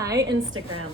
Hi, Instagram.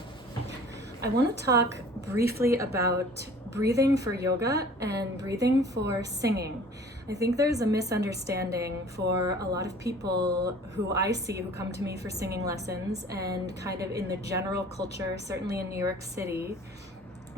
I want to talk briefly about breathing for yoga and breathing for singing. I think there's a misunderstanding for a lot of people who I see who come to me for singing lessons and kind of in the general culture, certainly in New York City,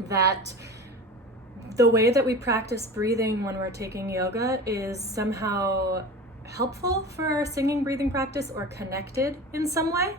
that the way that we practice breathing when we're taking yoga is somehow helpful for our singing breathing practice or connected in some way.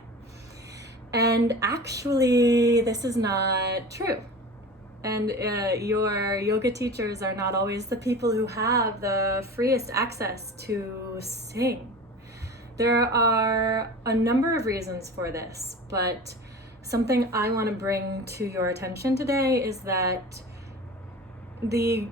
And actually, this is not true. And your yoga teachers are not always the people who have the freest access to sing. There are a number of reasons for this, but something I want to bring to your attention today is that the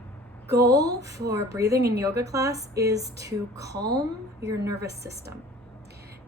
goal for breathing in yoga class is to calm your nervous system.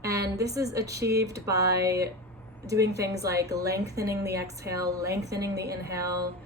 And this is achieved by doing things like lengthening the exhale, lengthening the inhale,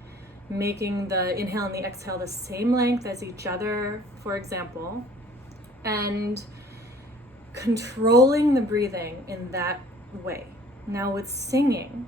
making the inhale and the exhale the same length as each other, for example, and controlling the breathing in that way. Now with singing,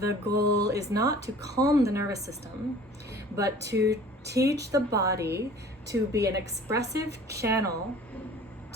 the goal is not to calm the nervous system, but to teach the body to be an expressive channel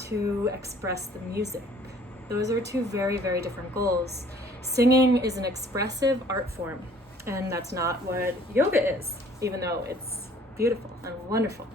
to express the music. Those are two very, very different goals. Singing is an expressive art form, and that's not what yoga is, even though it's beautiful and wonderful.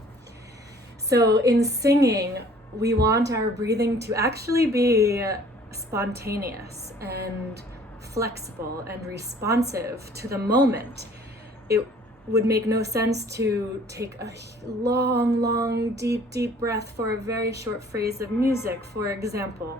So in singing, we want our breathing to actually be spontaneous and flexible and responsive to the moment. It would make no sense to take a long, deep breath for a very short phrase of music, for example.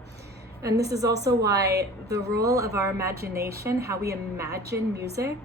And this is also why the role of our imagination, how we imagine music,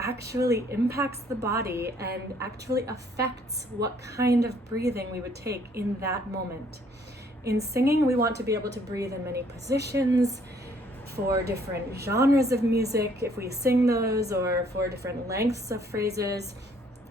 actually impacts the body and actually affects what kind of breathing we would take in that moment. In singing, we want to be able to breathe in many positions for different genres of music, if we sing those, or for different lengths of phrases.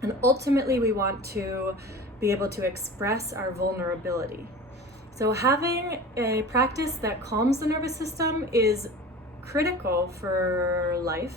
And ultimately, we want to be able to express our vulnerability. So having a practice that calms the nervous system is critical for life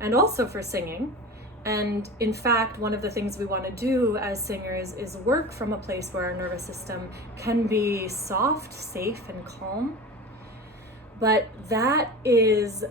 and also for singing. And in fact, one of the things we want to do as singers is work from a place where our nervous system can be soft, safe, and calm. But that is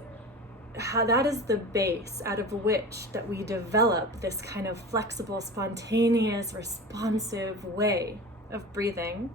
the base out of which that we develop this kind of flexible, spontaneous, responsive way of breathing.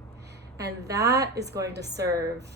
And that is going to serve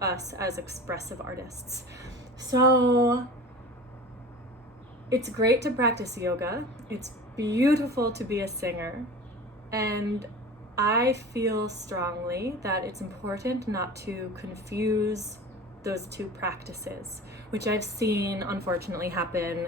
us as expressive artists. So it's great to practice yoga. It's beautiful to be a singer. And I feel strongly that it's important not to confuse those two practices, which I've seen unfortunately happen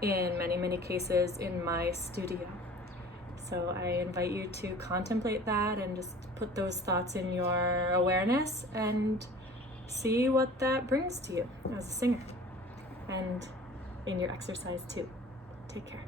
in many cases in my studio. So I invite you to contemplate that and just put those thoughts in your awareness and see what that brings to you as a singer and in your exercise too. Take care.